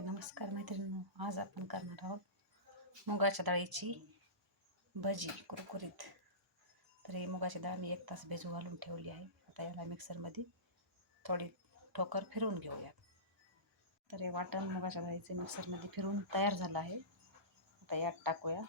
नमस्कार मैत्रिणींनो, आज आपण करणार आहोत मुगाच्या डाळीची भजी कुरकुरीत. तर ही मुगाची डाळ मी 1 तास भिजू घालून ठेवली आहे. आता याला मिक्सरमध्ये थोडी ठोकर फिरवून घेऊया. तर हे वाटण मुगाच्या डाळीचे मिक्सरमध्ये फिरवून तयार झालं आहे. आता यात टाकूया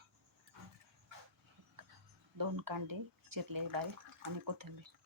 2 कांदे चिरलेले बारीक आणि कोथिंबीर,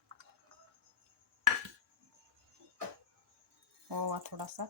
ओवा थोडासा,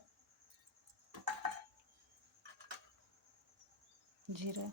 जिरं,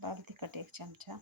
लाल तिखट 1 चमचा,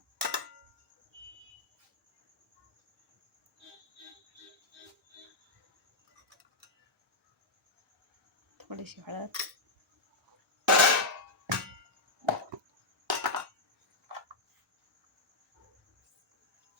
थोडीशी हळद,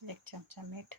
1 चमचा मीठ,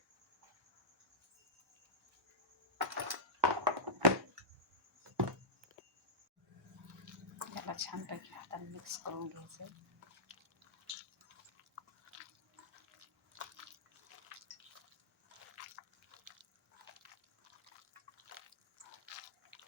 याला छानपैकी हाताने मिक्स करून घ्यायचं.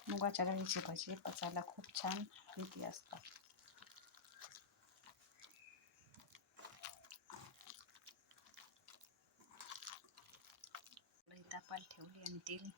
मुगाच्या डाळीची भजी पचायला खूप छान हलकी असतात. तापायला ठेवली आणि तेल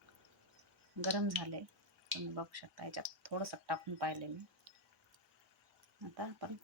गरम झाले. तुम्ही बघू शकता, याच्यात थोडंसं टाकून पाहिले मी. आता आपण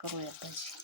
करूया भजी.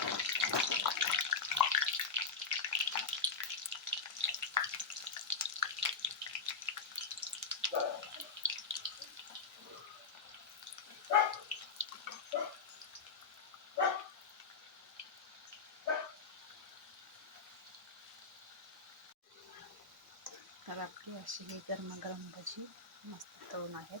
तर आपली अशी ही गरमागरम भजी मस्त तळून आहेत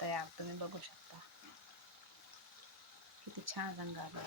तयार. तुम्ही बघू शकता किती छान रंग आला.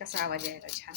कसा आवाज यायला छान,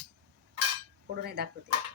पुढूनही दाखवते.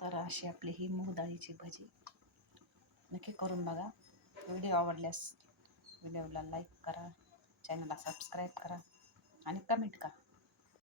तर अशी आपली ही मूग डाळीची भजी नक्की करून बघा. व्हिडिओ आवडल्यास व्हिडिओला लाईक करा, चॅनलला सबस्क्राईब करा आणि कमेंट करा.